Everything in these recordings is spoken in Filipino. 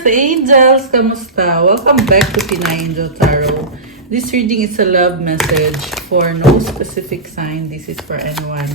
Earth Angels! Kamusta? Welcome back to Pinay Angel Tarot. This reading is a love message for no specific sign. This is for anyone.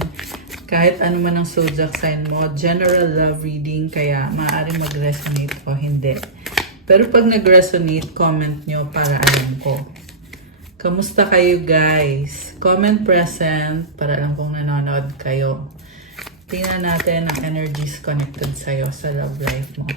Kahit ano man ang zodiac sign mo, general love reading, kaya maaaring mag-resonate o hindi. Pero pag nag-resonate, comment nyo para alam ko. Kamusta kayo guys? Comment present para alam kong nanonood kayo. Tingnan natin ang energies connected sa'yo sa love life mo.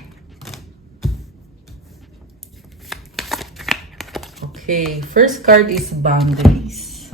Okay, first card is boundaries.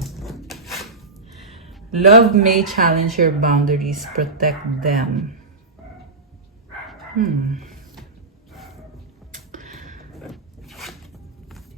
Love may challenge your boundaries, protect them.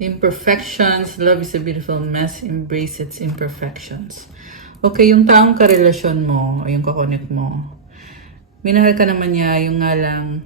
Imperfections. Love is a beautiful mess. Embrace its imperfections. Okay, yung taong karelasyon mo, o yung kakonect mo, minahal ka naman niya, yung nga lang,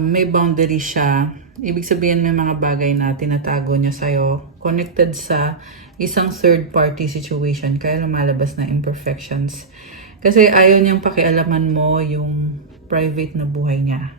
may boundary siya. Ibig sabihin may mga bagay na tinatago niya sa'yo, connected sa isang third party situation, kaya lumalabas na imperfections. Kasi ayaw niyang pakialaman mo yung private na buhay niya.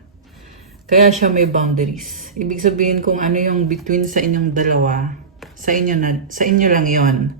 Kaya siya may boundaries. Ibig sabihin kung ano yung between sa inyong dalawa, sa inyo lang yon.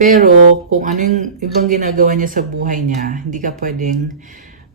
Pero kung ano yung ibang ginagawa niya sa buhay niya, hindi ka pwedeng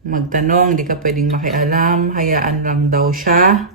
magtanong, hindi ka pwedeng makialam, hayaan lang daw siya.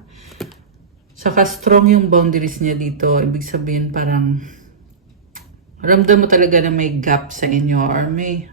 Saka strong yung boundaries niya dito. Ibig sabihin parang ramdam mo talaga na may gap sa inyo or may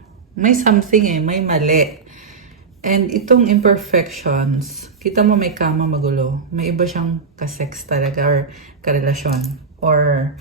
something may mali. And itong imperfections, kita mo may kama magulo. May iba siyang kasex talaga or karelasyon. Or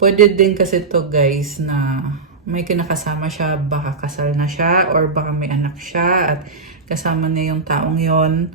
pwede din kasi to guys na may kinakasama siya, baka kasal na siya or baka may anak siya at kasama niya yung taong yon.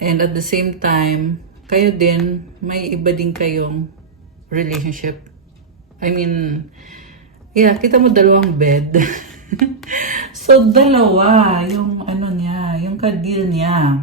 And at the same time, kayo din, may iba din kayong relationship. I mean, yeah, kita mo dalawang bed. So, dalawa, yung ano niya, yung ka-deal niya.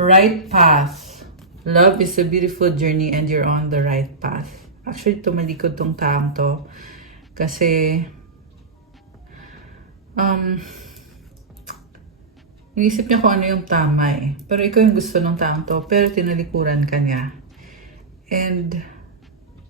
Right path. Love is a beautiful journey and you're on the right path. Actually, tumalikod tong taong to. Kasi, inisip niya kung ano yung tama eh. Pero ikaw yung gusto ng taong to, pero tinalikuran ka niya. And,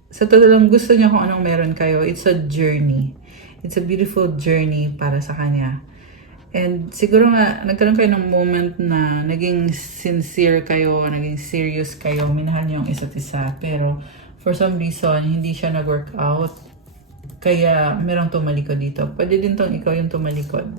sa totoo lang gusto niya kung anong meron kayo. It's a journey. It's a beautiful journey para sa kanya. And siguro nga, nagkaroon kayo ng moment na naging sincere kayo, naging serious kayo, minahal niyo yung isa't isa. Pero for some reason, hindi siya nag-work out. Kaya merong tumalikod dito. Pwede din tong ikaw yung tumalikod.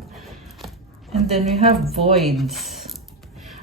And then we have voids.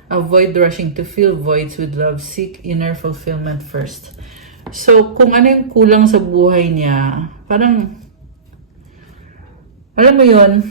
Avoid rushing to fill voids with love. Seek inner fulfillment first. So, kung ano yung kulang sa buhay niya, parang alam mo yun,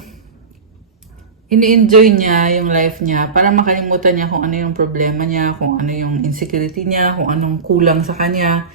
ini-enjoy niya yung life niya para makalimutan niya kung ano yung problema niya, kung ano yung insecurity niya, kung anong kulang sa kanya.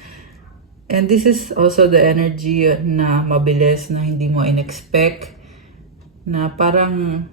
And this is also the energy na mabilis, na hindi mo in-expect, na parang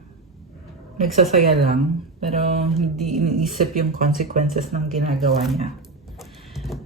nagsasaya lang, pero hindi iniisip yung consequences ng ginagawa niya.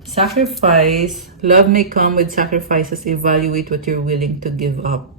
Sacrifice. Love may come with sacrifices. Evaluate what you're willing to give up.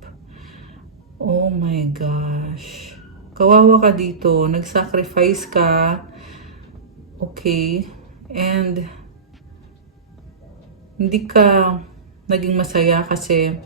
Oh my gosh. Kawawa ka dito. Nag-sacrifice ka. Okay. And hindi ka naging masaya kasi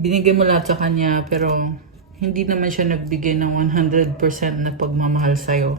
binigay mo lahat sa kanya pero hindi naman siya nagbigay ng 100% na pagmamahal sa'yo.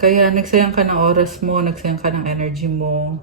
Kaya nagsayang ka ng oras mo, nagsayang ka ng energy mo.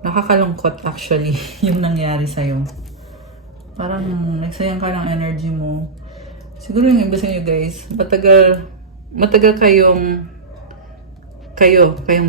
Nakakalungkot actually yung nangyari sa'yo. Parang nagsayang ka ng energy mo. Siguro yung iba sa inyo guys, matagal kayong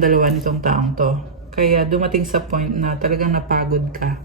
dalawa nitong taong to. Kaya dumating sa point na talagang napagod ka.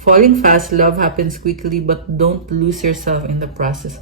Falling fast, love happens quickly but don't lose yourself in the process.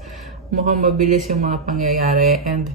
Mukhang mabilis yung mga pangyayari and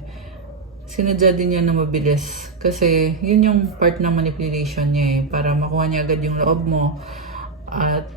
sinadya din yan na mabilis. Kasi yun yung part ng manipulation niya para makuha niya agad yung loob mo. At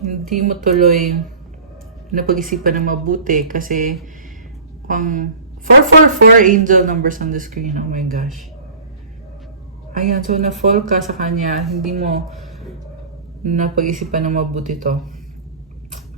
hindi mo tuloy napag-isipan na mabuti kasi ang 444 angel numbers on the screen. Oh my gosh. Ayan, so na-fall ka sa kanya, hindi mo napag-isipan na mabuti to.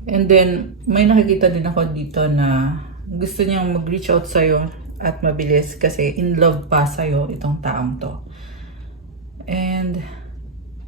And then, may nakikita din ako dito na gusto niyang mag-reach out sa'yo at mabilis kasi in love pa sa'yo itong taong to. And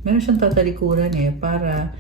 meron siyang tatalikuran para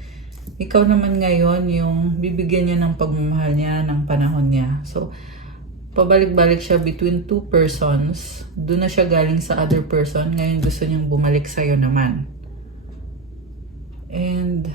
ikaw naman ngayon yung bibigyan niya ng pagmamahal niya, ng panahon niya. So, pabalik-balik siya between two persons. Doon na siya galing sa other person. Ngayon gusto niyang bumalik sa'yo naman. And,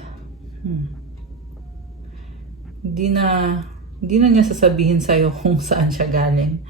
hindi na niya sasabihin sa'yo kung saan siya galing.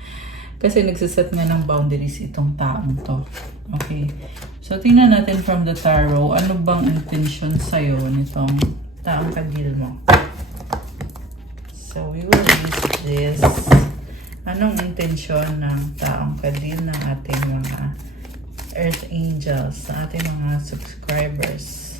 Kasi nagsiset nga ng boundaries itong taong to. Okay. So, tingnan natin from the tarot, ano bang intention sa'yo nitong taong ka-deal mo. So, we will use this. Anong intention ng taong ka-deal ng ating mga Earth Angels, ng ating mga subscribers?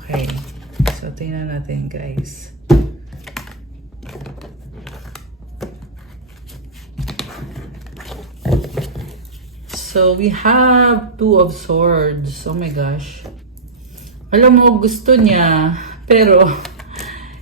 Okay. So, tingnan natin, guys. So, we have Two of Swords. Oh my gosh. Alam mo, gusto niya, pero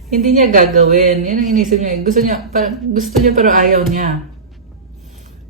hindi niya gagawin. Yan ang inisip niya. Gusto niya pero ayaw niya.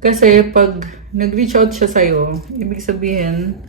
Kasi pag nag-reach out siya sa'yo, ibig sabihin,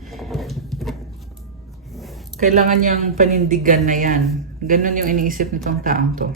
kailangan niyang panindigan na yan. Ganun yung iniisip nitong taong to.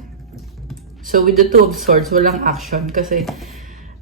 So, with the Two of Swords, walang action kasi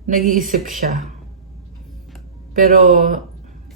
nag-iisip siya. Pero,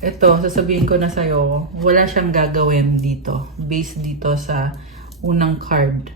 ito, sasabihin ko na sa'yo, wala siyang gagawin dito. Based dito sa unang card.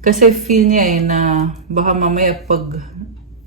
Kasi feel niya na baka mamaya pag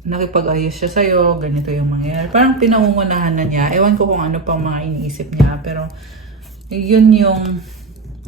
nakipag-ayos siya sa'yo, ganito yung mangyayari. Parang pinangungunahan na niya. Ewan ko kung ano pang mga iniisip niya. Pero, yun yung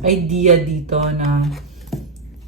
idea dito na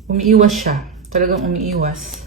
umiiwas siya. Talagang umiiwas.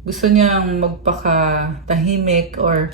Gusto niyang magpakatahimik or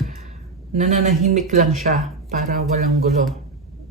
nananahimik lang siya para walang gulo.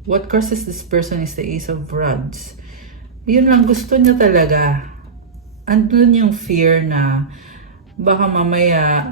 What crosses this person is the Ace of Rods. Yun lang gusto niya talaga. Andun yung fear na baka mamaya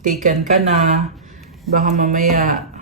taken ka na, baka mamaya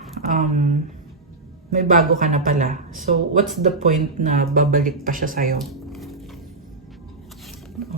may bago ka na pala. So, what's the point na babalik pa siya sa'yo?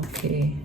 Okay.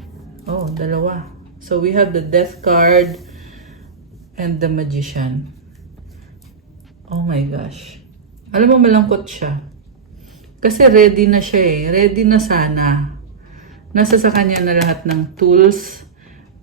Oh, dalawa. So, we have the Death card and the Magician. Oh my gosh. Alam mo, malangkot siya. Kasi ready na siya Ready na sana. Nasa sa kanya na lahat ng tools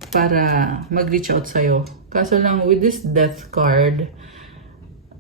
para mag-reach out sa'yo. Kaso lang, with this Death card,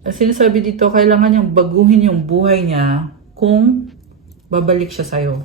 sinasabi dito, kailangan niyang baguhin yung buhay niya kung babalik siya sa'yo.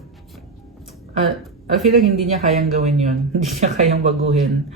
I feel like hindi niya kayang gawin yun. Hindi niya kayang baguhin.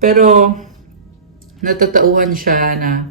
Pero, natatauhan siya na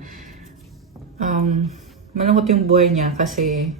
malungkot yung buhay niya kasi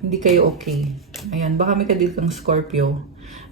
hindi kayo okay. Ayan, baka may kadil kang Scorpio.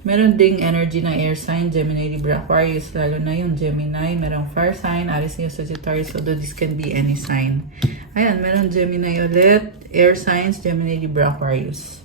Meron ding energy ng air sign, Gemini, Libra, Aquarius, lalo na yung Gemini. Merong fire sign, Aries, Leo, Sagittarius, although this can be any sign. Ayan, meron Gemini ulit, air signs, Gemini, Libra, Aquarius.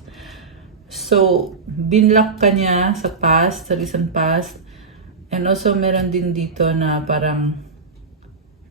So, binlock ka niya sa past, sa recent past. And also, meron din dito na parang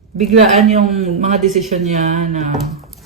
biglaan yung mga desisyon niya na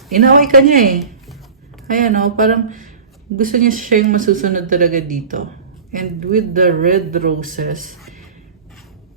inaway ka niya Ayan parang gusto niya siya yung masusunod talaga dito. And with the red roses,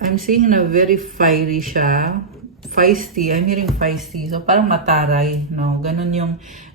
I'm seeing na very fiery siya. Feisty. I'm hearing feisty. So, parang mataray, no? Ganun yung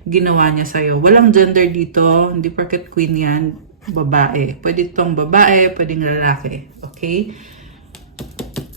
ginawa niya sa'yo. Walang gender dito. Hindi porket queen yan. Babae. Pwede itong babae, pwedeng lalaki. Okay?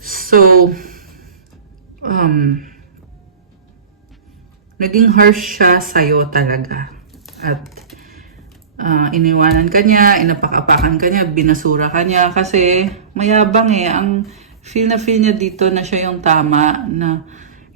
So, naging harsh siya sa'yo talaga. At, iniwanan ka niya, inapak-apakan ka niya, binasura ka niya kasi mayabang Ang feel niya dito na siya yung tama, na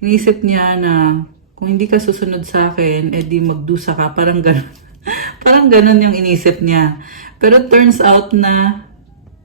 iniisip niya na kung hindi ka susunod sa akin, di magdusa ka. Parang ganun. Parang ganun yung iniisip niya. Pero turns out na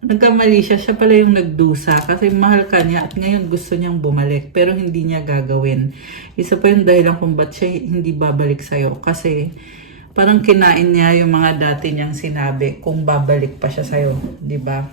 nagkamali siya. Siya pala yung nagdusa kasi mahal ka niya at ngayon gusto niyang bumalik pero hindi niya gagawin. Isa pa yung dahilan kung ba't siya hindi babalik sa'yo kasi parang kinain niya yung mga dati niyang sinabi kung babalik pa siya sa'yo. Diba?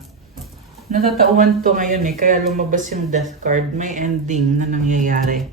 Natatauhan to ngayon kaya lumabas yung Death card. May ending na nangyayari.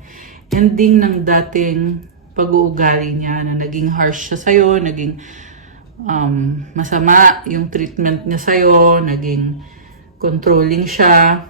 Ending ng dating pag-uugali niya na naging harsh siya sa'yo, naging masama yung treatment niya sa'yo, naging controlling siya.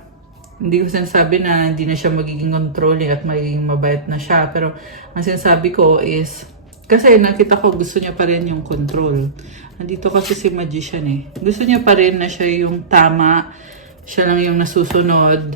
Hindi ko sinasabi na hindi na siya magiging controlling at magiging mabait na siya. Pero ang sinasabi ko is, kasi nakita ko gusto niya pa rin yung control. Nandito kasi si magician eh. Gusto niya pa rin na siya yung tama, siya lang yung nasusunod.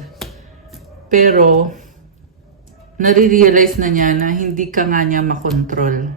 Pero, nare-realize na niya na hindi ka nga niya makontrol.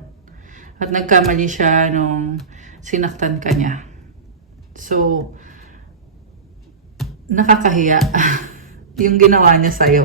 At nagkamali siya nung sinaktan ka niya. So, nakakahiya yung ginawa niya sa'yo.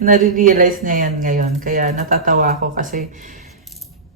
Nare-realize niya yan ngayon. Kaya natatawa ako kasi,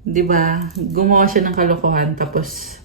di ba, gumawa siya ng kalokohan tapos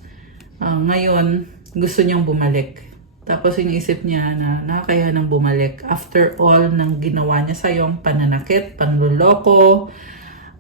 ngayon gusto niyang bumalik. Tapos iniisip niya na nakakaya nang bumalik. After all ng ginawa niya sa'yo, ang pananakit, panluloko,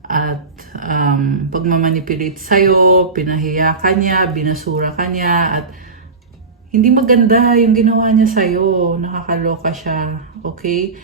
at pagmamanipulate sa'yo, pinahiya ka niya, binasura ka niya, at hindi maganda yung ginawa niya sa'yo. Nakakaloka siya. Okay?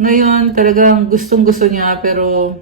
Ngayon, talagang gustong-gusto niya, pero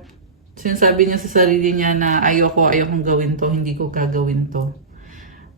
sinasabi niya sa sarili niya na ayokong gawin to, hindi ko gagawin to.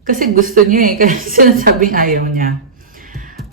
Kasi gusto niya eh, kaya sinasabing ayaw niya.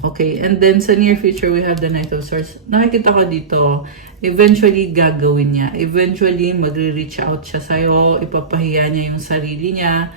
Okay, and then sa near future, we have the Knight of Swords. Nakikita ko dito, eventually gagawin niya. Eventually, magre-reach out siya sa'yo, ipapahiya niya yung sarili niya.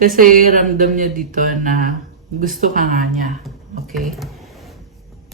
Kasi ramdam niya dito na gusto ka nga niya. Okay?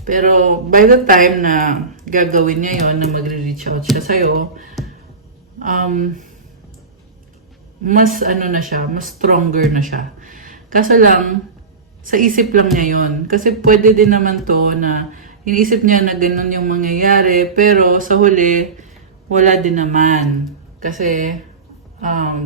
Pero by the time na gagawin niya yon na magre-reach out siya sa'yo, mas ano na siya, mas stronger na siya. Kaso lang, sa isip lang niya yon. Kasi pwede din naman to na iniisip niya na ganun yung mangyayari, pero sa huli, wala din naman. Kasi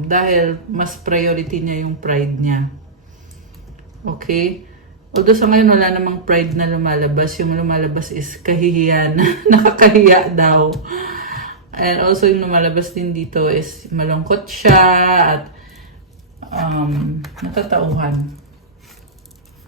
dahil mas priority niya yung pride niya. Okay? Although sa ngayon wala namang pride na lumalabas. Yung lumalabas is kahihiyan. Nakakahiya daw. And also yung lumalabas din dito is malungkot siya at natatauhan.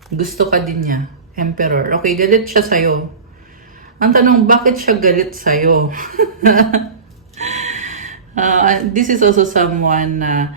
Gusto ka din niya. Emperor. Okay, galit siya sa'yo. Ang tanong, bakit siya galit sa'yo? This is also someone na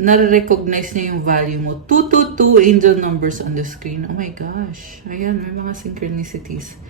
nare-recognize niya yung value mo. 222 angel numbers on the screen. Oh my gosh. Ayan, may mga synchronicities.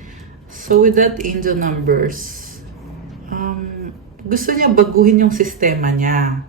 So with that angel numbers, gusto niya baguhin yung sistema niya.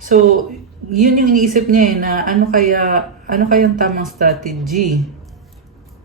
So, yun yung iniisip niya eh, na ano kayang tamang strategy.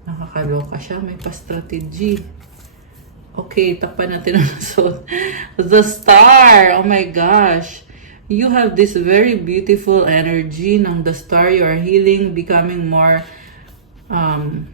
Nakakaloka siya, may pa-strategy. Okay, takpan natin ang suot. The Star! Oh my gosh! You have this very beautiful energy ng the Star. You are healing, becoming more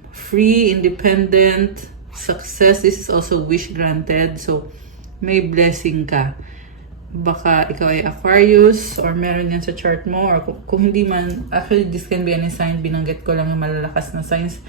free, independent, success. This is also wish granted. So, may blessing ka. Baka ikaw ay Aquarius or meron yan sa chart mo, or kung hindi man, actually this can be any sign, binanggit ko lang yung malalakas na signs.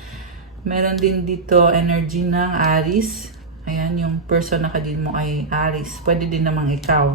Meron din dito energy ng Aries. Ayan, yung person na kadin mo ay Aries. Pwede din namang ikaw.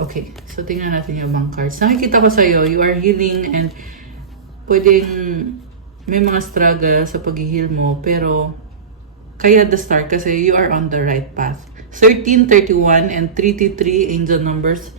Okay, so tingnan natin yung ibang cards. Nakikita ko sa'yo, you are healing and pwedeng may mga struggle sa pag-heal mo, pero kaya the Star kasi you are on the right path. 13, 31, and 33 angel numbers.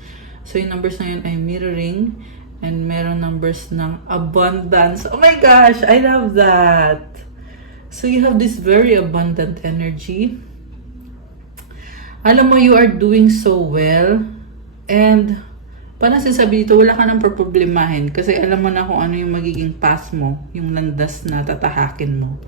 So, yung numbers na yun ay mirroring. And meron numbers ng abundance. Oh my gosh! I love that! So, you have this very abundant energy. Alam mo, you are doing so well. And, parang sinasabi dito, wala ka nang problemahin. Kasi alam mo na kung ano yung magiging path mo. Yung landas na tatahakin mo.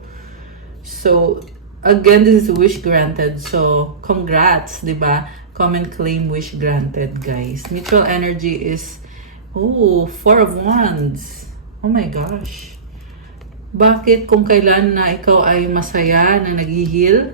So, again, this is wish granted. So, congrats, di ba? Comment, claim, wish granted, guys. Mutual energy is, Four of Wands. Oh my gosh. Bakit kung kailan na ikaw ay masaya na nag-heal,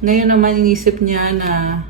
ngayon naman inisip niya na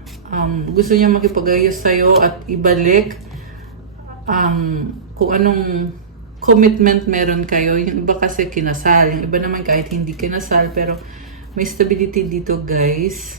gusto niya makipag-ayos sa'yo at ibalik kung anong commitment meron kayo. Yung iba kasi kinasal. Yung iba naman kahit hindi kinasal, pero may stability dito, guys.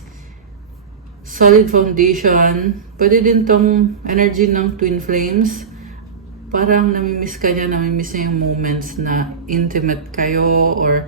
Solid foundation. Pwede din tong energy ng twin flames. Parang namimiss ka niya, namimiss niya yung moments na intimate kayo, or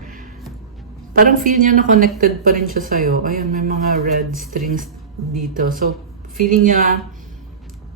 parang feel niya na connected pa rin siya sa'yo. Ayan, may mga red strings dito. So, feeling niya,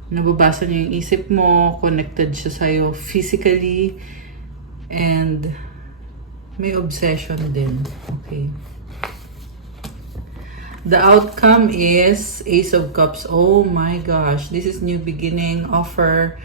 nababasa niya yung isip mo, connected siya sa'yo physically, and may obsession din. Okay. The outcome is Ace of Cups. Oh my gosh, this is new beginning, offer.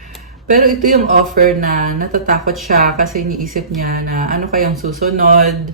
Pero ito yung offer na natatakot siya kasi iniisip niya na ano kayang susunod,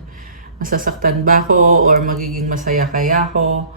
masasaktan ba ako or magiging masaya kaya ako,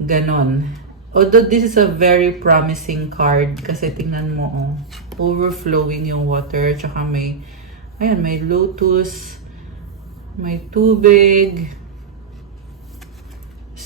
ganon. Although this is a very promising card kasi tingnan mo, oh, overflowing yung water, tsaka may, ayan, may lotus, may tubig.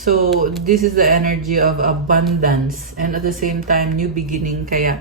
So, this is the energy of abundance and at the same time, new beginning. Kaya,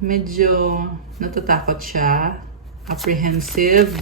medyo natatakot siya. Apprehensive.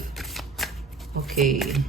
Okay.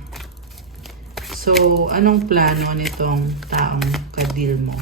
So, anong plano nitong taong kadil mo?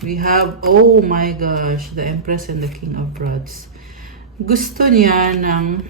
We have, oh my gosh, the Empress and the King of Rods. Gusto niya ng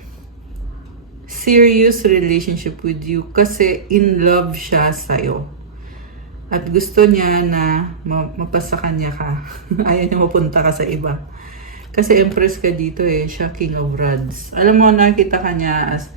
serious relationship with you kasi in love siya sa'yo. At gusto niya na mapasa kanya ka. Ayaw niya mapunta ka sa iba. Kasi Empress ka dito eh. Siya King of Rods. Alam mo, nakita ka niya as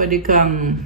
pwede kang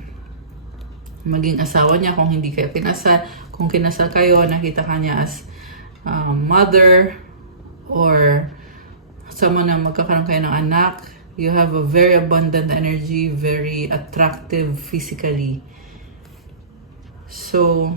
maging asawa niya kung hindi kayo kinasal. Kung kinasal kayo, nakita ka niya as mother or someone na magkakaroon kayo ng anak. You have a very abundant energy, very attractive physically. So,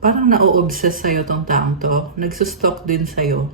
parang na-obsess sa'yo tong taong to. Nagsustalk din sa'yo.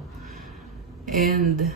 And,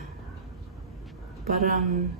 parang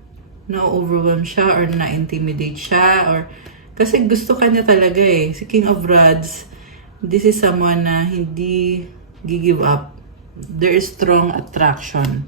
na-overwhelm siya or na-intimidate siya. Or, kasi gusto kanya talaga eh. Si King of Rods, this is someone na hindi give up. There is strong attraction.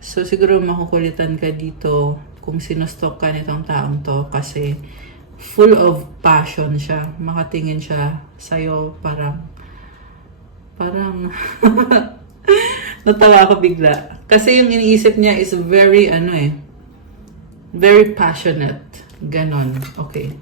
So, siguro makukulitan ka dito kung sinustalk ka nitong taong to kasi full of passion siya. Makatingin siya sa'yo parang natawa ako bigla. Kasi yung iniisip niya is very very passionate. Ganon. Okay.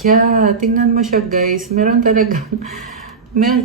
Yeah, tingnan mo siya guys. Meron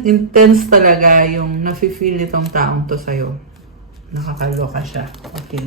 intense talaga yung nafe-feel nitong taong to sa'yo. Nakakaloka siya. Okay.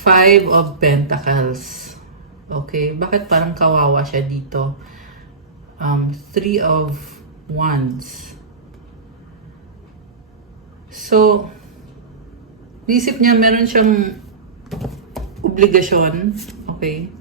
5 of Pentacles. Okay, bakit parang kawawa siya dito? 3 of Wands. So, naisip niya meron siyang obligasyon. Okay?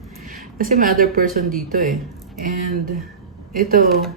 Kasi may other person dito eh. And, ito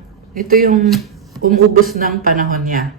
yung umubos ng panahon niya.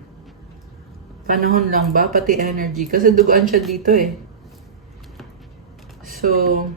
Panahon lang ba? Pati energy. Kasi duguan siya dito eh. So,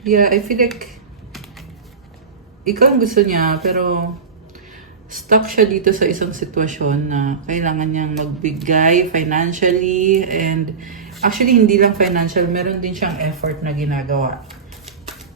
yeah, I feel like ikaw ang gusto niya, pero stuck siya dito sa isang sitwasyon na kailangan niyang magbigay financially and actually hindi lang financial, meron din siyang effort na ginagawa.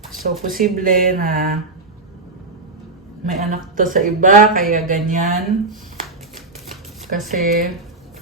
So, posible na may anak to sa iba, kaya ganyan. Kasi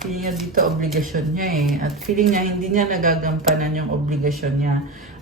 feeling niya dito obligasyon niya eh. At feeling niya hindi niya nagagampanan yung obligasyon niya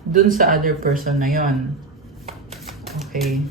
dun sa other person na yon. Okay.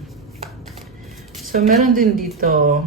So, meron din dito.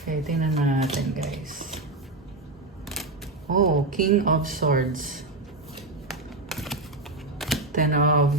Okay, tingnan mo natin guys. Oh, King of Swords. 10 of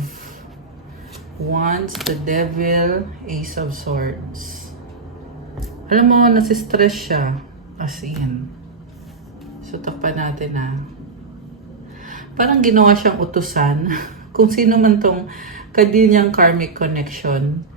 Wands, the Devil, Ace of Swords. Alam mo, nasistress siya. As in. So, takpan natin parang ginawa siyang utusan. Kung sino man tong kadil niyang karmic connection.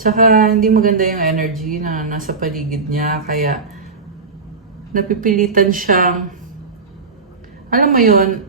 Tsaka, hindi maganda yung energy na nasa paligid niya. Kaya, napipilitan siyang, alam mo yon,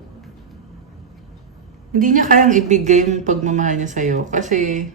hindi niya kayang ibigay yung pagmamahal niya sa'yo. Kasi,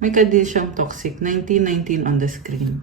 may kadil siyang toxic. 1919 on the screen.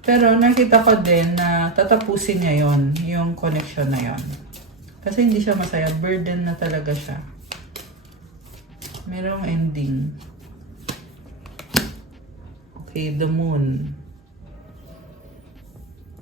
Pero, nakita ko din na tatapusin niya yon, yung connection na yon. Kasi hindi siya masaya. Burden na talaga siya. Merong ending. Okay, the Moon.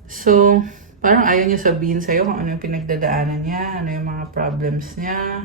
So, parang ayaw niya sabihin sa'yo kung ano yung pinagdadaanan niya, ano yung mga problems niya.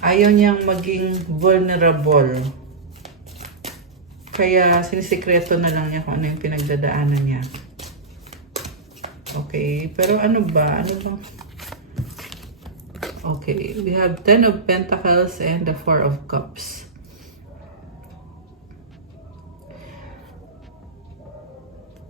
Ayaw niyang maging vulnerable. Kaya, sinisikreto na lang niya kung ano yung pinagdadaanan niya. Okay, pero ano ba? Ano bang Okay, we have 10 of Pentacles and the 4 of Cups.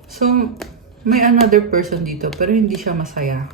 So, may another person dito pero hindi siya masaya.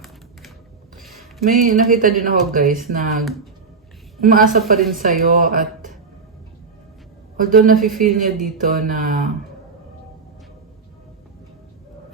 May nakita din ako guys na umaasa pa rin sa'yo at although nafe-feel niya dito na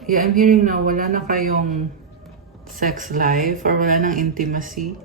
I'm hearing na wala na kayong sex life or wala nang intimacy.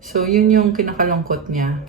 So, yun yung kinakalungkot niya.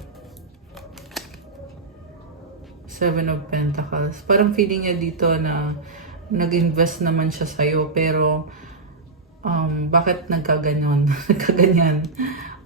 7 of Pentacles. Parang feeling niya dito na nag-invest naman siya sa'yo pero bakit nagkaganyan? Nagkaganyan?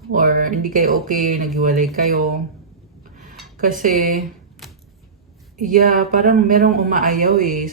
Or hindi kayo okay, naghiwalay kayo. Kasi, parang merong umaayaw eh.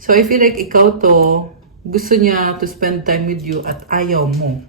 So I feel like ikaw to, gusto niya to spend time with you at ayaw mo.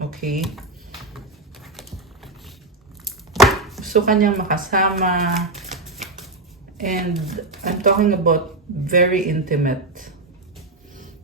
Okay? Gusto ka niyang makasama. And I'm talking about very intimate.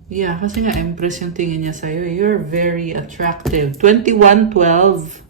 Yeah, kasi nga Empress yung tingin niya sa'yo. You're very attractive. 2112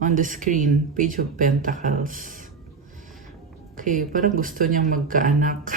on the screen. Page of Pentacles. Okay, parang gusto niyang magkaanak.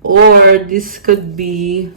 Or this could be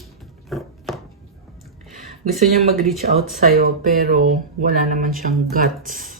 gusto niyang mag-reach out sa'yo pero wala naman siyang guts.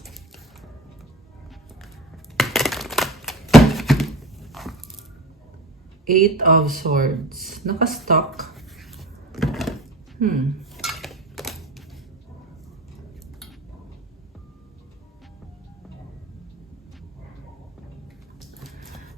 Eight of Swords. Naka-stuck.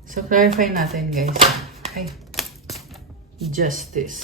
So, clarify natin guys. Ay. Justice.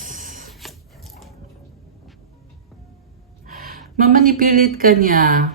Mamanipulate ka niya.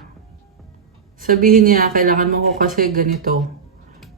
Sabihin niya, kailangan mo ko kasi ganito.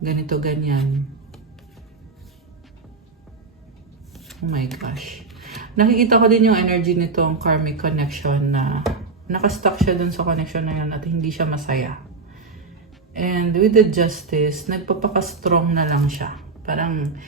Ganito, ganyan. Oh my gosh. Nakikita ko din yung energy nitong karmic connection na nakastuck siya dun sa connection na yun at hindi siya masaya. And with the justice, nagpapaka-strong na lang siya. Parang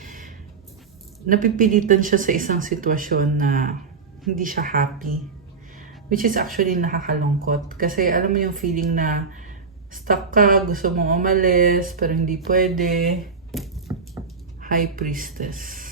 napipilitan siya sa isang sitwasyon na hindi siya happy. Which is actually nakakalungkot. Kasi alam mo yung feeling na stuck ka, gusto mong umalis, pero hindi pwede. High Priestess.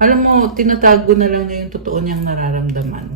Alam mo, tinatago na lang niya yung totoo niyang nararamdaman.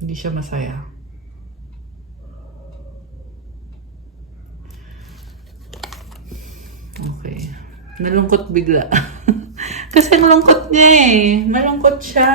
Hindi siya masaya. Okay. Nalungkot bigla. Kasi ang lungkot niya eh. Malungkot siya.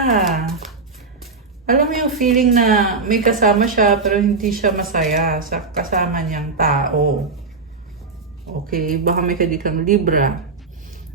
Alam mo yung feeling na may kasama siya pero hindi siya masaya sa kasama niyang tao. Okay, baka may kadikang Libra.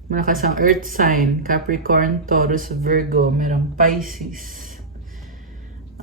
Malakas ang Earth sign, Capricorn, Taurus, Virgo, merong Pisces.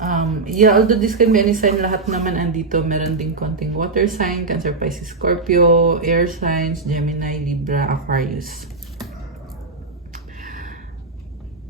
Although this can be any sign, lahat naman andito. Meron ding konting water sign, Cancer, Pisces, Scorpio, air signs, Gemini, Libra, Aquarius.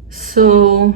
So,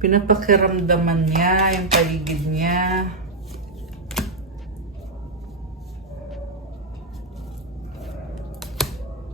pinapakiramdaman niya yung paligid niya.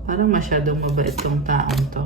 Parang masyadong mabait tong taong to.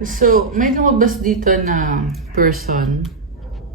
So, may lumabas dito na person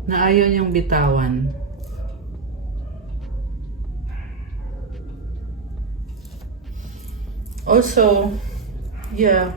na ayaw niyang bitawan. Also,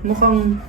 mukhang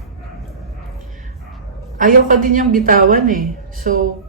ayaw ka din niyang bitawan eh. So,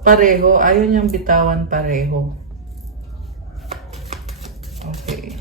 pareho. Ayaw niyang bitawan pareho. Okay.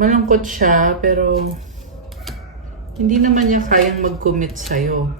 Malungkot siya, pero hindi naman niya kayang mag-commit sa'yo.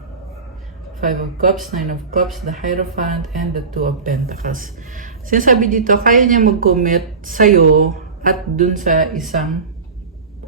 5 of Cups, 9 of Cups, the Hierophant, and the 2 of Pentacles. Sinasabi dito, kaya niya mag-commit sa'yo at dun sa isang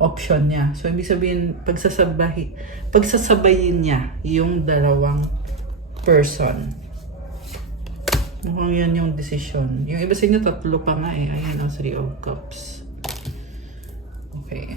option niya. So, ibig sabihin, pagsasabayin niya yung dalawang person. Mukhang yan yung decision. Yung iba sa inyo, tatlo pa nga eh. Ayan ang 3 of Cups. Okay.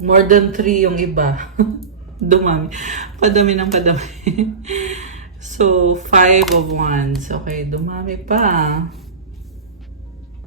More than 3 yung iba. Dumami. Padami ng padami. So, 5 of Wands. Okay, dumami pa.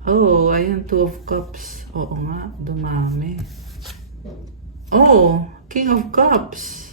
Oh, ayan, Two of Cups. Oo nga, dumami. Oh, King of Cups.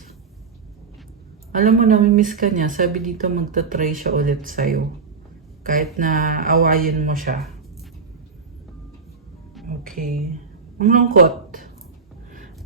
Alam mo, nami-miss ka niya. Sabi dito, magta-try siya ulit sa'yo. Kahit na awayin mo siya. Okay. Ang lungkot.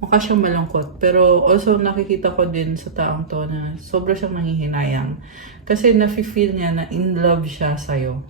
Mukha siyang malungkot. Pero also nakikita ko din sa taong to na sobra siyang nangihinayang. Kasi nafe-feel niya na in love siya sa'yo.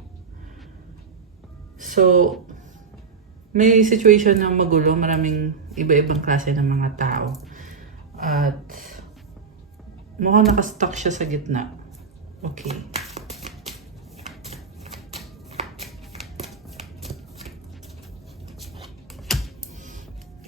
So, may situation na magulo. Maraming iba-ibang klase ng mga tao. At mukhang nakastuck siya sa gitna. Okay.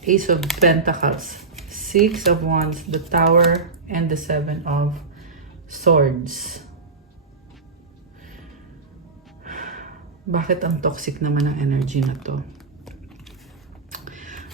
Ace of Pentacles, Six of Wands, the Tower, and the Seven of Swords. Bakit ang toxic naman ang energy na to?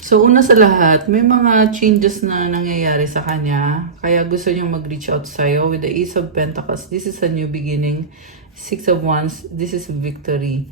So, una sa lahat, may mga changes na nangyayari sa kanya. Kaya gusto niyang mag-reach out sa'yo. With the Ace of Pentacles, this is a new beginning. Six of Wands, this is victory.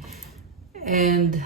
And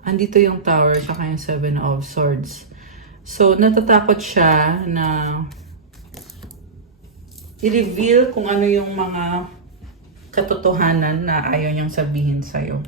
andito yung Tower, tsaka yung Seven of Swords. So, natatakot siya na i-reveal kung ano yung mga katotohanan na ayaw niyang sabihin sa'yo.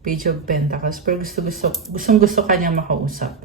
Page of Pentacles. Pero gusto ka niya makausap.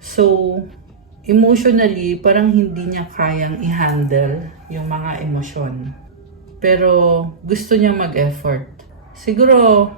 So, emotionally, parang hindi niya kayang i-handle yung mga emosyon. Pero, gusto niya mag-effort. Siguro,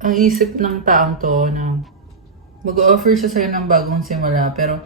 ang isip ng taong to na mag-offer siya sa'yo ng bagong simula, pero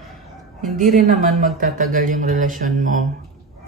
hindi rin naman magtatagal yung relasyon mo.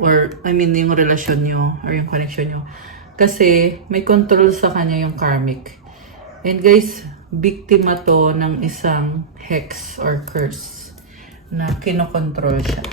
Or, yung relasyon nyo, or yung connection nyo. Kasi, may control sa kanya yung karmic. And guys, biktima to ng isang hex or curse na kinokontrol siya.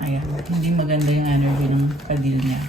Ayan, hindi maganda yung energy ng kadil niya.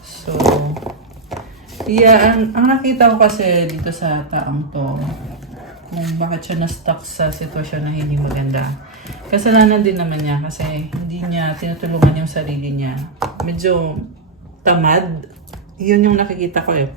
So, yeah, ang nakita ko kasi dito sa taong to, kung bakit siya na-stuck sa sitwasyon na hindi maganda. Kasalanan din naman niya kasi hindi niya tinutulungan yung sarili niya. Medyo tamad. Yun yung nakikita ko eh.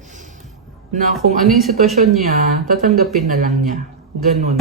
Na kung ano yung sitwasyon niya, tatanggapin na lang niya. Ganun.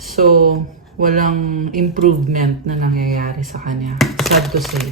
So, walang improvement na nangyayari sa kanya. Sad to say.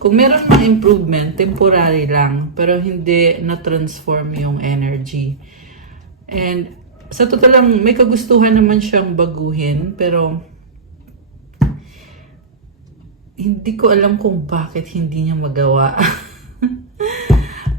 Kung meron mang improvement, temporary lang. Pero hindi na-transform yung energy. And sa totoo lang, may kagustuhan naman siyang baguhin. Pero hindi ko alam kung bakit hindi niya magawa.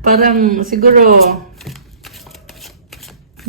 Parang siguro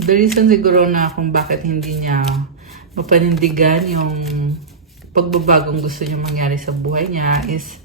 the reason siguro na kung bakit hindi niya mapanindigan yung pagbabagong gusto niya mangyari sa buhay niya is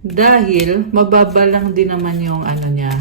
dahil mababa lang din naman yung ano niya,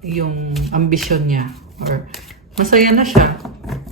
yung ambisyon niya, or masaya na siya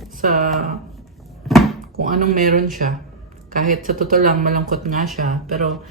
sa kung anong meron siya. Kahit sa totoo lang malungkot nga siya, pero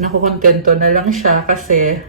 nakukontento na lang siya kasi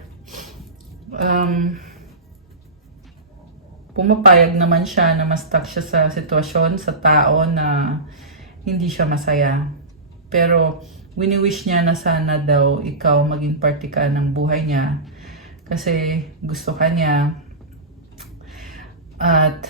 pumapayag naman siya na ma-stuck siya sa sitwasyon, sa tao na hindi siya masaya. Pero wini-wish niya na sana daw ikaw maging parte ka ng buhay niya kasi gusto ka niya. At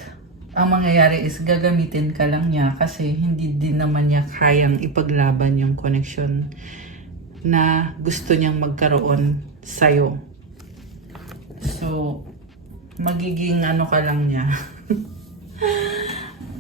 ang mangyayari is gagamitin ka lang niya kasi hindi din naman niya kayang ipaglaban yung connection na gusto niyang magkaroon sa'yo. So, magiging ano ka lang niya.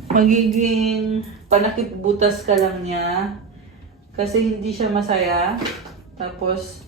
Magiging panakip butas ka lang niya. Kasi hindi siya masaya. Tapos,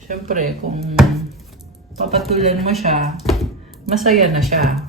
syempre, kung papatulan mo siya, masaya na siya.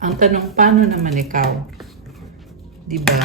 Ang tanong, paano naman ikaw? Diba?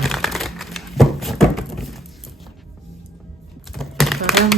Parang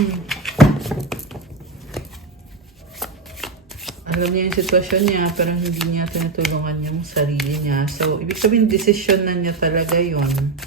alam niya yung sitwasyon niya, pero hindi niya tinutulungan yung sarili niya. So, ibig sabihin, decision na niya talaga yon.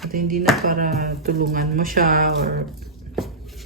At hindi na para tulungan mo siya, or,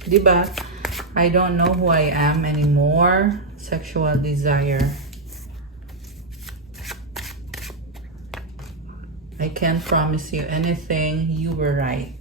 di ba? I don't know who I am anymore. Sexual desire. I can't promise you anything. You were right.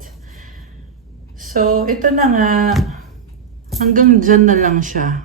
So, ito na nga. Hanggang dyan na lang siya.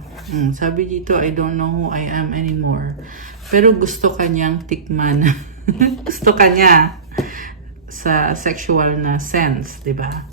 Sabi dito, I don't know who I am anymore. Pero gusto ka niyang tikman. Gusto ka niya sa sexual na sense, di ba?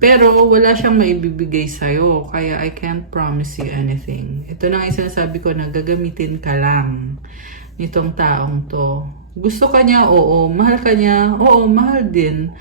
Pero wala siyang maibibigay sa'yo. Kaya I can't promise you anything. Ito na nga yung sinasabi ko na gagamitin ka lang nitong taong to. Gusto ka niya, oo. Mahal ka niya, oo. Mahal din.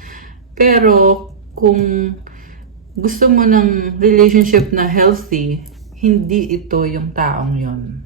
Pero kung gusto mo ng relationship na healthy, hindi ito yung taong yon.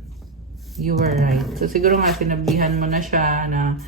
You were right. So siguro nga sinabihan mo na siya na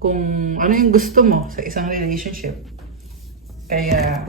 kung ano yung gusto mo sa isang relationship. Kaya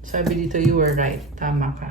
sabi dito, you were right. Tama ka.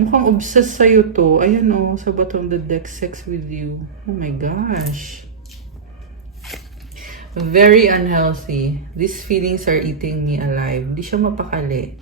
Mukhang obsessed sa'yo to. Ayan o, sa bottom of the deck, sex with you. Oh my gosh. Very unhealthy. These feelings are eating me alive. Di siya mapakali.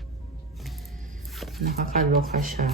Nakakaloka siya.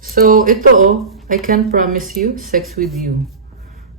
So, ito I can't promise you sex with you.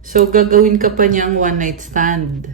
So, gagawin ka pa niyang one night stand.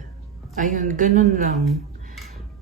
Ayun, ganun lang.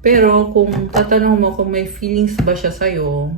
Pero, kung tatanong mo kung may feelings ba siya sa'yo,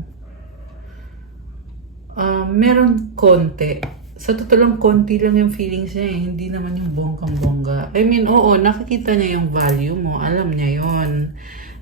meron konti. Sa totoo lang, konti lang yung feelings niya eh. Hindi naman yung bonggang-bongga. I mean, oo, nakikita niya yung value mo. Alam niya yon.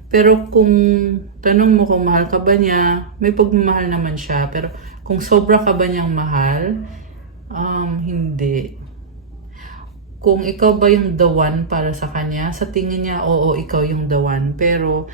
Pero kung tanong mo kung mahal ka ba niya, may pagmamahal naman siya. Pero kung sobra ka ba niyang mahal, hindi. Kung ikaw ba yung the one para sa kanya, sa tingin niya, oo, ikaw yung the one. Pero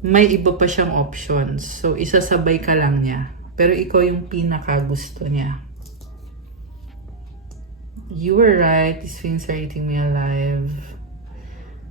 may iba pa siyang options. So, isasabay ka lang niya. Pero ikaw yung pinaka gusto niya. You were right. These things are eating me alive.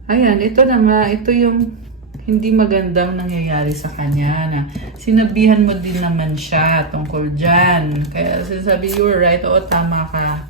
Ayan, ito na nga. Ito yung hindi magandang nangyayari sa kanya na sinabihan mo din naman siya tungkol dyan. Kaya sinasabi, you were right. Oo, tama ka.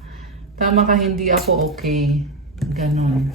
Tama ka, hindi ako okay. Ganon.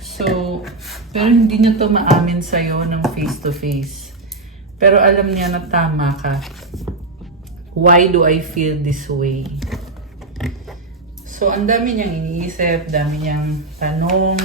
So, pero hindi niya to maamin sa'yo ng face to face. Pero alam niya na tama ka. Why do I feel this way? So, ang dami niyang iniisip, dami niyang tanong.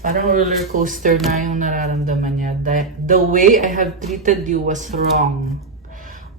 Parang roller coaster na yung nararamdaman niya. The way I have treated you was wrong.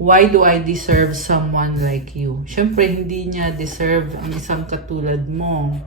Why do I deserve someone like you? Siyempre, hindi niya deserve ang isang katulad mo.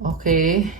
Okay?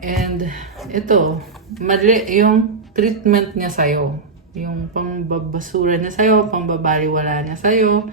And ito, mali yung treatment niya sa'yo. Yung pangbabasura niya sa'yo, pangbabaliwala niya sa'yo,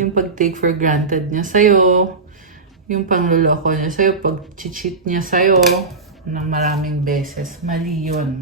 yung pag-take for granted niya sa'yo, yung pangluloko niya sa'yo, pag-cheat niya sa'yo ng maraming beses. Mali yun.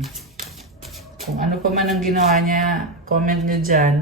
Kung ano pa man ang ginawa niya, comment niyo dyan.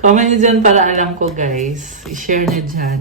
Comment niyo dyan para alam ko, guys. I-share niyo dyan.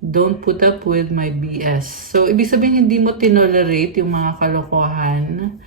Don't put up with my BS. So, ibig sabihin, hindi mo tinolerate yung mga kalokohan.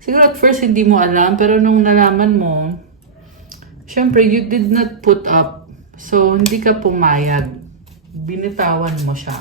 Siguro at first, hindi mo alam. Pero nung nalaman mo, syempre, you did not put up. So, hindi ka pumayag. Binitawan mo siya.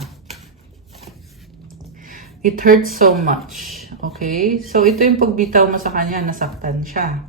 It hurts so much. Okay? So, ito yung pagbitaw mo sa kanya, nasaktan siya.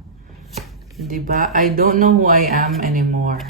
Diba? I don't know who I am anymore.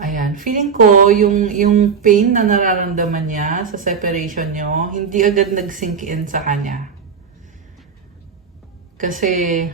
Ayan. Feeling ko, yung pain na nararamdaman niya sa separation niyo, hindi agad nag-sink in sa kanya. Kasi,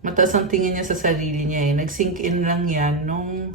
mataas ang tingin niya sa sarili niya eh. Nag-sink in lang yan nung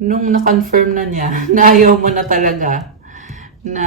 na-confirm na niya na ayaw mo na talaga, na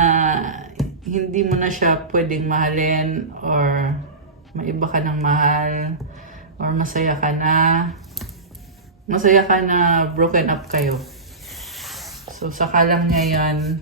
hindi mo na siya pwedeng mahalin or maiba ka ng mahal or masaya ka na broken up kayo. So saka lang niya yan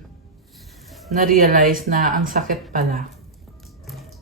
na-realize na ang sakit pala.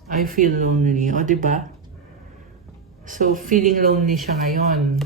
I feel lonely. O, diba? So, feeling lonely siya ngayon.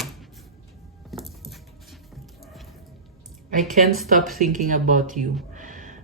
I can't stop thinking about you.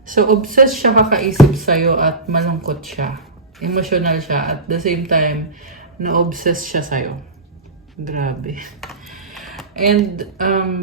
So, obsessed siya kakaisip sa'yo at malungkot siya. Emotional siya. At the same time, na-obsessed siya sa'yo. Grabe. And,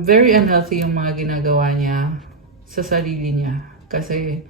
very unhealthy yung mga ginagawa niya sa sarili niya. Kasi,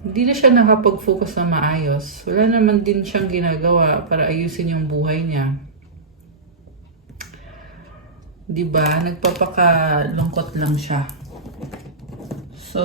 hindi na siya nakapag-focus na maayos. Wala naman din siyang ginagawa para ayusin yung buhay niya. 'Di ba? Nagpapakalungkot lang siya. So,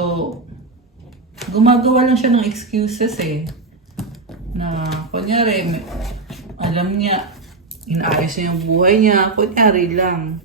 gumagawa lang siya ng excuses eh. Na, kunyari, alam niya, inaayos niya yung buhay niya, kunyari lang.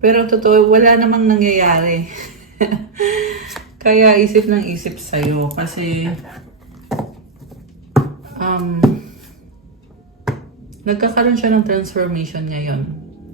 Pero totoo, wala namang nangyayari. Kaya isip ng isip sa'yo. Kasi, nagkakaroon siya ng transformation ngayon.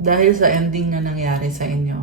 Dahil sa ending na nangyari sa inyo.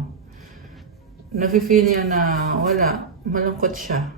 Nafe-feel niya na wala, malungkot siya.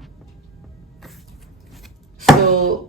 So,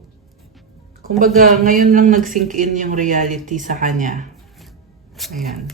kumbaga, ngayon lang nag-sink in yung reality sa kanya. Ayan.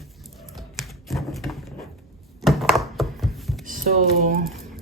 So,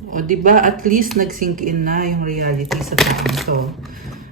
o diba, at least nag-sink in na yung reality sa taong to.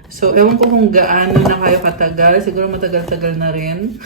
So, ewan ko kung gaano na kayo katagal. Siguro matagal-tagal na rin.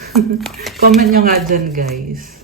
Comment nyo nga dyan, guys.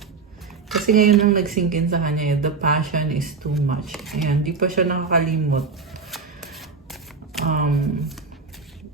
Kasi ngayon lang nag-sink in sa kanya. The passion is too much. Ayan, di pa siya nakakalimot.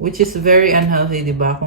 Which is very unhealthy, di ba?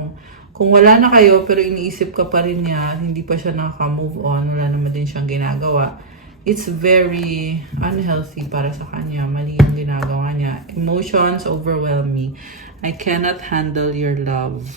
Kung wala na kayo, pero iniisip ka pa rin niya, hindi pa siya nakaka-move on, wala naman din siyang ginagawa, it's very unhealthy para sa kanya. Mali yung ginagawa niya. Emotions overwhelm me. I cannot handle your love.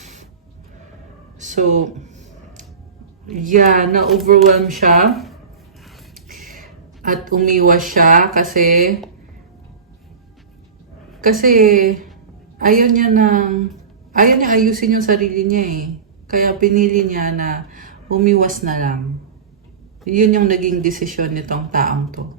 So, yeah, na-overwhelm siya. At umiwas siya kasi ayaw niya ayusin yung sarili niya eh. Kaya pinili niya na umiwas na lang. Yun yung naging desisyon nitong taong to.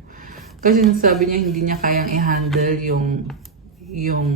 Kasi sabi niya hindi niya kayang i-handle yung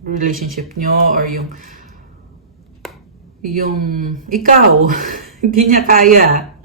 relationship niyo or yung ikaw. Hindi niya kaya.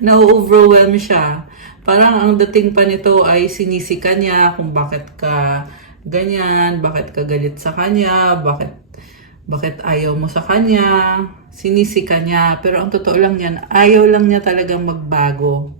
Na-overwhelm siya. Parang ang dating pa nito ay sinisika niya kung bakit ka ganyan, bakit ka galit sa kanya, bakit ayaw mo sa kanya, sinisika niya. Pero ang totoo lang yan, ayaw lang niya talagang magbago.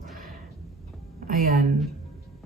Ayan.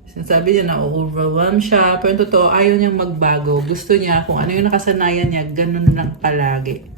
Sinasabi niya na overwhelm siya, pero ang totoo, ayaw niyang magbago. Gusto niya, kung ano yung nakasanayan niya, ganun lang palagi.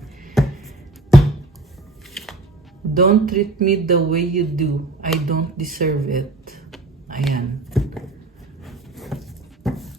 Don't treat me the way you do. I don't deserve it. Ayan.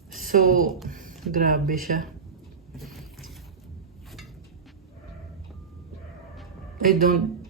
So, grabe siya.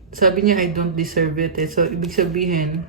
Sabi niya, I don't deserve it. So, ibig sabihin,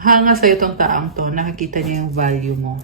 hanga sa'yo tong taong to, nakikita niya yung value mo.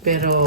Pero,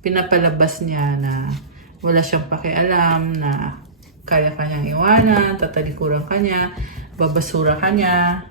pinapalabas niya na wala siyang pakialam, na kaya kanyang iwanan, tatalikuran kanya, babasura kanya.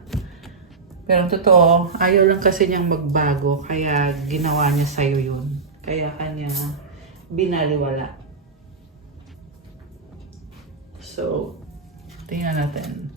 Pero totoo, ayaw lang kasi niyang magbago, kaya ginawa niya sa'yo yun. Kaya kanya binaliwala. So, tingnan natin.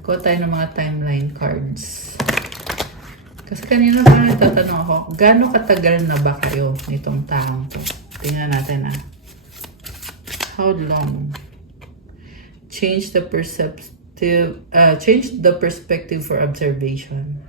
Kuha tayo ng mga timeline cards. Kasi kanina parang tatanong ako, gaano katagal na ba kayo nitong taong to? Tingnan natin How long? Change the perspective for observation.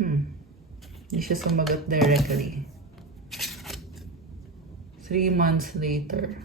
Hindi siya sumagot directly. 3 months later.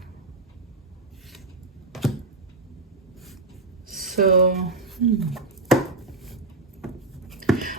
So,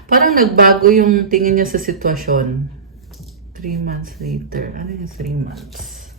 parang nagbago yung tingin niya sa sitwasyon. 3 months later. Ano yung 3 months?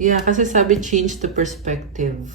Yeah, kasi sabi change the perspective.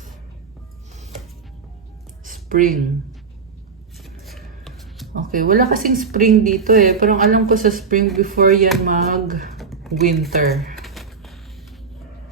Spring. Okay, wala kasing spring dito eh. Parang alam ko sa spring before yan mag-winter.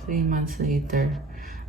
3 months later.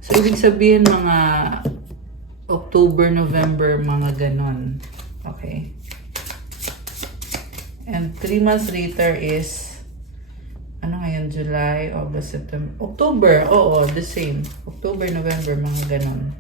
So, ibig sabihin mga October, November, mga ganon. Okay. And 3 months later is ano ngayon? July, August, September, October. Oo, the same. October, November, mga ganon.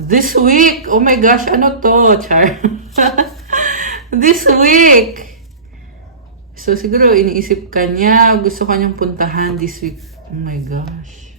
This week! Oh my gosh, ano to? Char. This week! So, siguro iniisip ka niya, gusto ka niyang puntahan this week. Oh my gosh.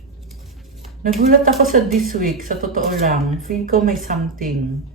Nagulat ako sa this week, sa totoo lang. Feel ko may something.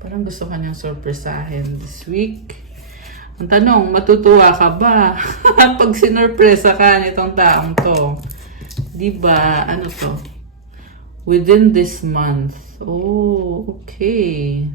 Parang gusto ka niyang surpresahin this week. Ang tanong, matutuwa ka ba? Pag sinurpresa ka nitong taong to. Diba? Ano to? within this month. Oh, okay.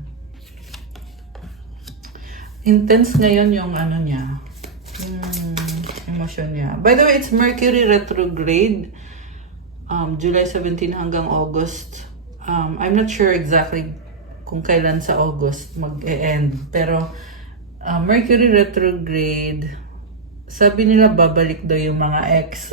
Intense ngayon yung ano niya, yung emotion niya. By the way, it's Mercury retrograde. July 17 hanggang August. I'm not sure exactly kung kailan sa August mag-e-end. Pero, Mercury retrograde, sabi nila babalik daw yung mga ex.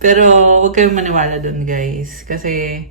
Pero, huwag kayong maniwala dun, guys. Kasi,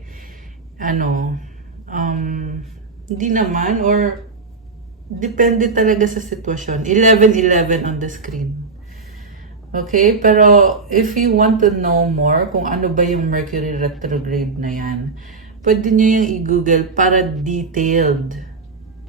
hindi naman, or depende talaga sa sitwasyon. 11-11 on the screen. Okay? Pero, if you want to know more kung ano ba yung Mercury retrograde na yan, pwede nyo yung i-google para detailed.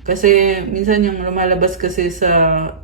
Kasi, minsan yung lumalabas kasi sa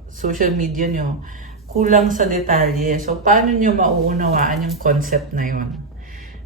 social media nyo, kulang sa detalye. So, paano nyo mauunawaan yung concept na yun?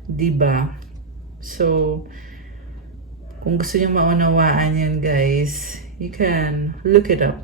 Diba? So, kung gusto nyo maunawaan yan, guys, you can look it up.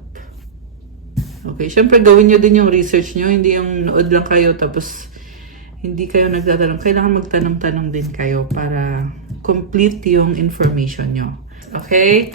Okay, syempre gawin nyo din yung research nyo, hindi yung nood lang kayo tapos hindi kayo nagtatanong. Kailangan magtanong-tanong din kayo para complete yung information nyo. Okay?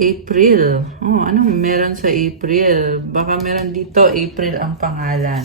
April. Oh, anong meron sa April? Baka meron dito, April ang pangalan.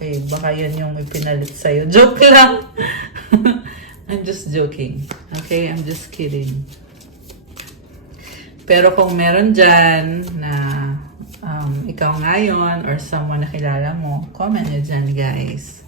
Okay, baka yan yung may pinalit sa'yo. Joke lang! I'm just joking. Okay, I'm just kidding. Pero kung meron dyan na ikaw ngayon or someone na kilala mo, comment nyo dyan, guys.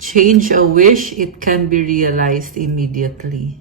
Change a wish, it can be realized immediately.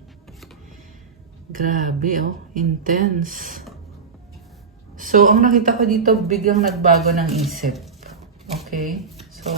Grabe, oh. Intense. So, ang nakita ko dito, biglang nagbago ng isip. Okay? So,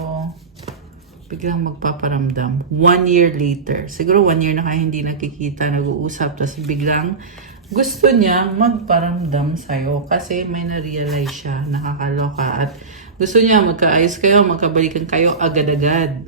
biglang magpaparamdam. 1 year later. Siguro 1 year na kayo hindi nakikita, nag-uusap, tapos biglang gusto niya magparamdam sa'yo kasi may na-realize siya, nakakaloka, at gusto niya magkaayos kayo, magkabalikan kayo agad-agad.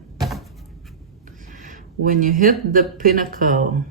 When you hit the pinnacle.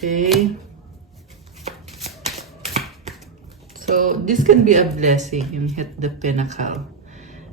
Okay. So, this can be a blessing, yung hit the pinnacle.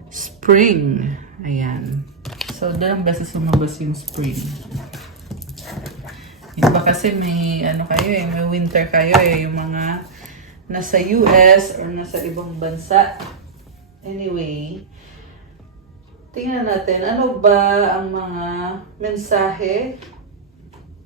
Spring. Ayan. So, dalawang beses lumabas yung spring. Iba kasi may may winter kayo yung mga nasa US or nasa ibang bansa. Anyway, tingnan natin ano ba ang mga mensahe.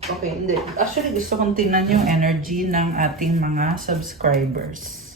Okay, hindi. Actually, gusto kong tingnan yung energy ng ating mga subscribers.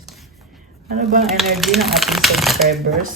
Ano ba ang energy ng ating subscribers?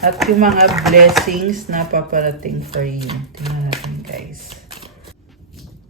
At yung mga blessings na paparating for you. Tingnan natin, guys.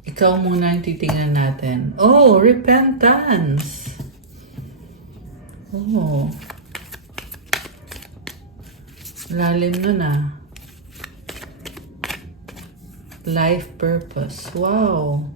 Ikaw muna yung titingnan natin. Oh, repentance. Oh. Lalim nun ah. Life purpose. Wow.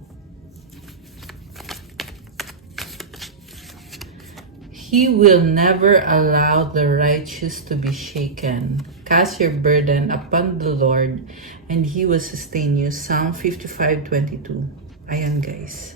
He will never allow the righteous to be shaken. Cast your burden upon the Lord, and He will sustain you. Psalm 55:22. Ayan, guys.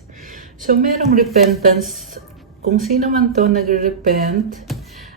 So, merong repentance. Kung sino man to nagre-repent,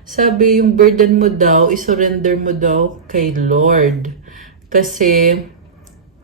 sabi yung burden mo daw, isurrender mo daw kay Lord. Kasi,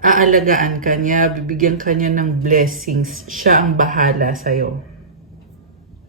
aalagaan ka niya, bibigyan ka niya ng blessings. Siya ang bahala sa'yo.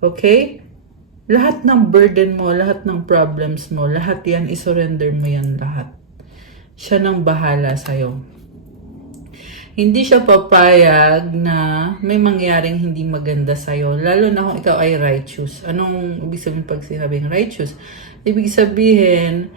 Okay? Lahat ng burden mo, lahat ng problems mo, lahat yan, isurrender mo yan lahat. Siya nang bahala sa'yo. Hindi siya papayag na may mangyaring hindi maganda sa'yo, lalo na kung ikaw ay righteous. Anong ibig sabihin pag sinabing righteous? Ibig sabihin,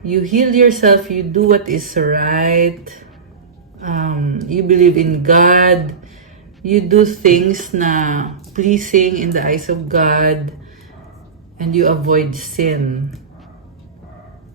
you heal yourself, you do what is right, you believe in God, you do things na pleasing in the eyes of God, and you avoid sin.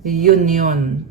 Yun.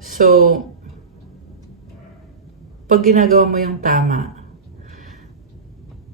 So, pag ginagawa mo yung tama,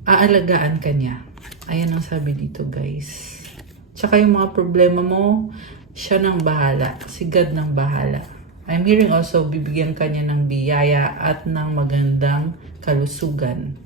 aalagaan ka niya. Ayan ang sabi dito, guys. Tsaka yung mga problema mo, siya nang bahala. Si God nang bahala. I'm hearing also, bibigyan ka niya ng biyaya at ng magandang kalusugan.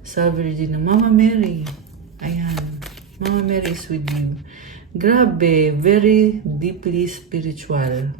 Sa Virgin, Mama Mary. Ayan. Mama Mary is with you. Grabe, very deeply spiritual.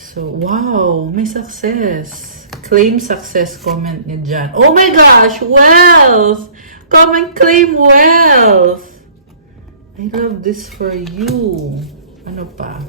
So, wow, may success. Claim success, comment ni Jan. Oh my gosh, wealth! Comment, claim wealth! I love this for you. Ano pa?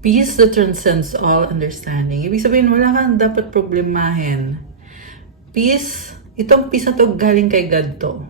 Peace that transcends all understanding. Ibig sabihin, wala kang dapat problemahin. Peace, itong peace na to galing kay God to.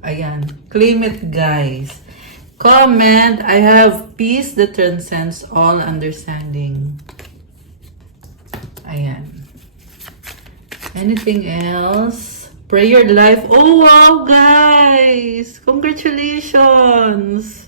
Ayan. Claim it, guys. Comment, I have peace that transcends all understanding. Ayan. Anything else? Prayer life. Oh, wow, guys! Congratulations!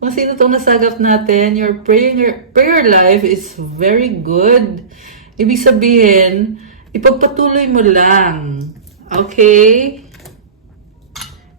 Kung sino itong nasagap natin, your prayer life is very good. Ibig sabihin, ipagpatuloy mo lang. Okay?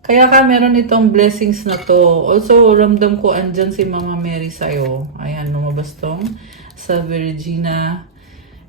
Kaya ka meron itong blessings na to. Also, ramdam ko andyan si Mama Mary sa'yo. Ayan, lumabas tong sa Virginia.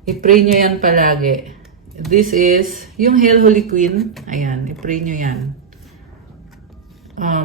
I-pray nyo yan palagi. This is yung Hail Holy Queen. Ayan, i-pray nyo yan.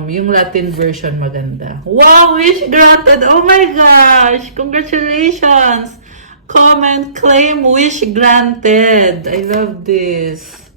Yung Latin version maganda. Wow, wish granted. Oh my gosh. Congratulations. Comment, claim, wish granted. I love this.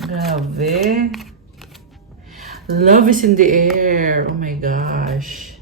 Grabe. Love is in the air. Oh my gosh.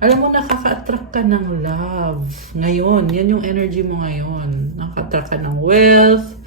Alam mo, nakaka-attract ka ng love. Ngayon, yan yung energy mo ngayon. Nakaka-attract ka ng wealth.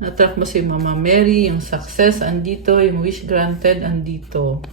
Na-attract mo si Mama Mary, yung success, andito, yung wish granted, andito.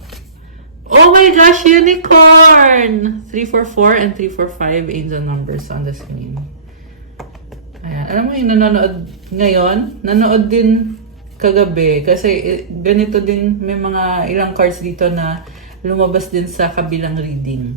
Oh my gosh, unicorn! 344 and 345 angel numbers on the screen. Ayan. Alam mo yung nanonood ngayon? Nanood din kagabi. Kasi ganito din, may mga ilang cards dito na lumabas din sa kabilang reading.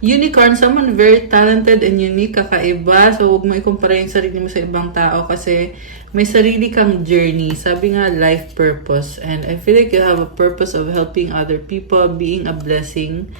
Unicorn, someone very talented and unique, kakaiba. So, huwag mo ikumpara yung sarili mo sa ibang tao kasi may sarili kang journey. Sabi nga, life purpose. And I feel like you have a purpose of helping other people, being a blessing.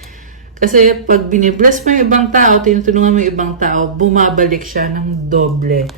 Kasi pag binibless mo yung ibang tao, tinutulungan mo yung ibang tao, bumabalik siya ng doble.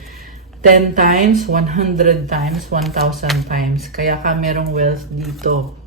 10 times, 100 times, 1,000 times. Kaya ka merong wealth dito.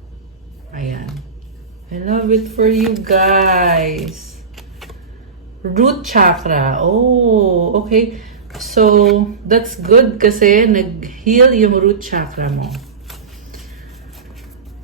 Ayan. I love it for you guys. Root chakra. Oh, okay. So, that's good kasi nag-heal yung root chakra mo.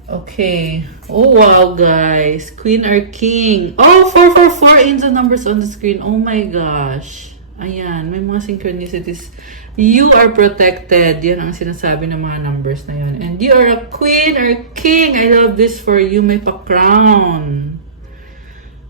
Okay. Oh, wow, guys. Queen or king. Oh, 444 angel numbers on the screen. Oh my gosh. Ayan, may mga synchronicities. You are protected. Yan ang sinasabi ng mga numbers na yun. And you are a queen or king. I love this for you. May pa-crown.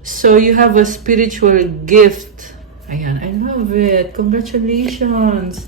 So, you have a spiritual gift. Ayan, I love it. Congratulations.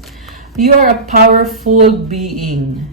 You are a powerful being.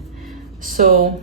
So,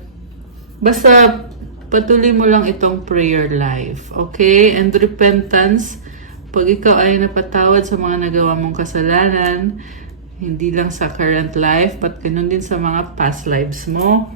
basta patuloy mo lang itong prayer life. Okay? And repentance. Pag ikaw ay napatawad sa mga nagawa mong kasalanan, hindi lang sa current life, but ganun din sa mga past lives mo,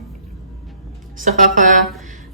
saka ka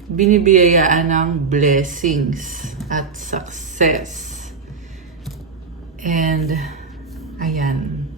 binibiyayaan ng blessings at success. And, ayan.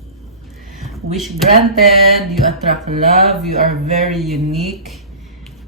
Wish granted, you attract love, you are very unique.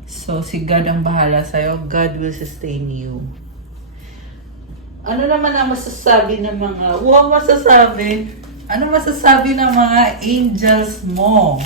So, si God ang bahala sa'yo. God will sustain you. Ano naman ang masasabi ng mga, ano masasabi ng mga angels mo?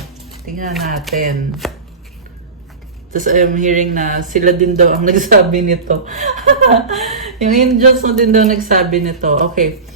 Tingnan natin. Tapos I'm hearing na sila din daw ang nagsabi nito. Yung angels mo din daw nagsabi nito. Okay.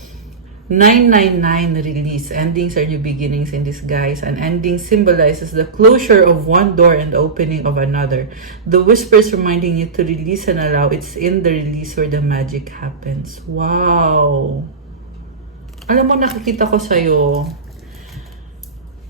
999 release. Endings are new beginnings in disguise. An ending symbolizes the closure of one door and the opening of another. The whispers reminding you to release and allow. It's in the release where the magic happens. Wow! Alam mo, nakikita ko sa'yo,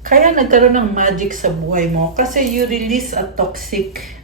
kaya nagkaroon ng magic sa buhay mo kasi you release a toxic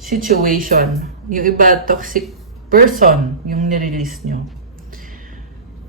situation. Yung iba, toxic person yung nirelease nyo.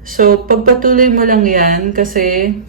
So, pagpatuloy mo lang yan kasi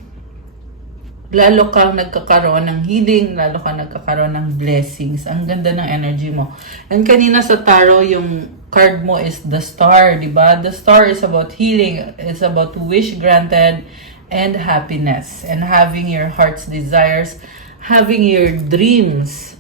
lalo kang nagkakaroon ng healing, lalo kang nagkakaroon ng blessings. Ang ganda ng energy mo. And kanina sa tarot, yung card mo is the star, di ba? The star is about healing. It's about wish granted and happiness. And having your heart's desires, having your dreams.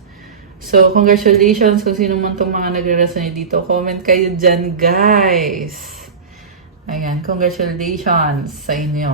So, congratulations kung sino man itong mga nagre-resonate dito. Comment kayo dyan, guys. Ayan, congratulations sa inyo.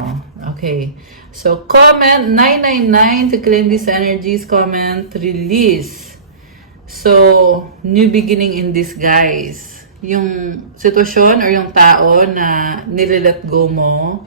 Okay. So, comment 999 to claim these energies. Comment release. So, new beginning in this, guys. Yung sitwasyon or yung tao na nililet go mo,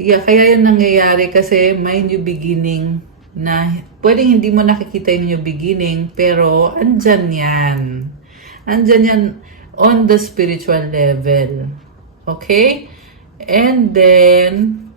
yeah, kaya yan nangyayari kasi may new beginning na pwedeng hindi mo nakikita yung new beginning, pero andyan yan. Andyan yan on the spiritual level. Okay? And then,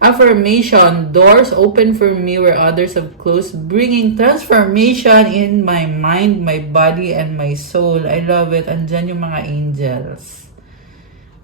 affirmation, doors open for me where others have closed, bringing transformation in my mind, my body, and my soul. I love it. Andyan yung mga angels.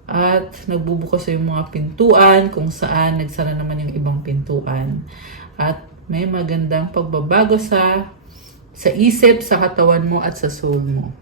At nagbubukas yung mga pintuan kung saan nagsara naman yung ibang pintuan. At may magandang pagbabago sa isip, sa katawan mo, at sa soul mo.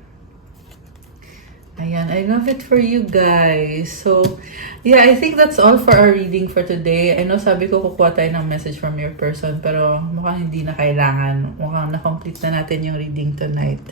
Ayan, I love it for you guys. So, yeah, I think that's all for our reading for today. I know sabi ko kukuha tayo ng message from your person, pero mukhang hindi na kailangan. Mukhang na-complete na natin yung reading tonight.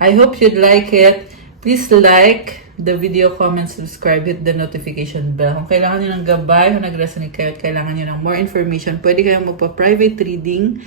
I hope you'd like it. Please like the video, comment, subscribe, hit the notification bell. Kung kailangan nyo ng gabay, kung nag-resonate kayo at kailangan nyo ng more information, pwede kayong magpa-private reading.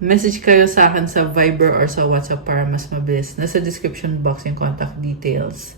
Message kayo sa akin sa Viber or sa WhatsApp para mas mabilis. Nasa description box yung contact details.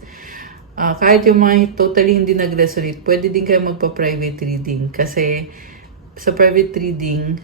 Kahit yung mga totally hindi nag-resonate, pwede din kayo magpa-private reading. Kasi sa private reading,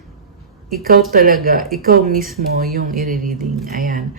ikaw talaga, ikaw mismo yung i-reading. Ayan.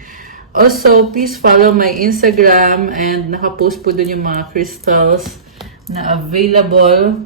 Also, please follow my Instagram and nakapost po dun yung mga crystals na available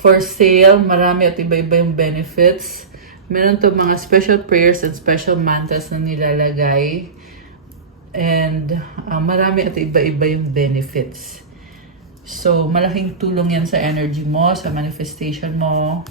for sale. Marami at iba-iba yung benefits. Meron to mga special prayers and special mantras na nilalagay. And marami at iba-iba yung benefits. So, malaking tulong yan sa energy mo, sa manifestation mo,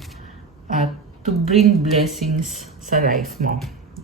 at to bring blessings sa life mo.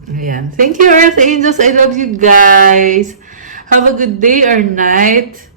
Ayan. Thank you, Earth Angels. I love you guys. Have a good day or night.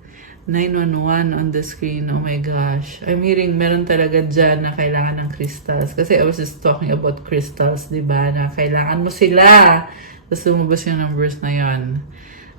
911 on the screen. Oh my gosh. I'm hearing meron talaga dyan na kailangan ng crystals. Kasi I was just talking about crystals, diba? Na kailangan mo sila. Tapos lumabas yung numbers na yon.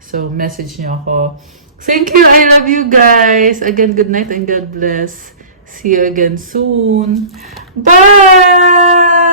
So, message nyo ako. Thank you. I love you guys. Again, good night and God bless. See you again soon. Bye!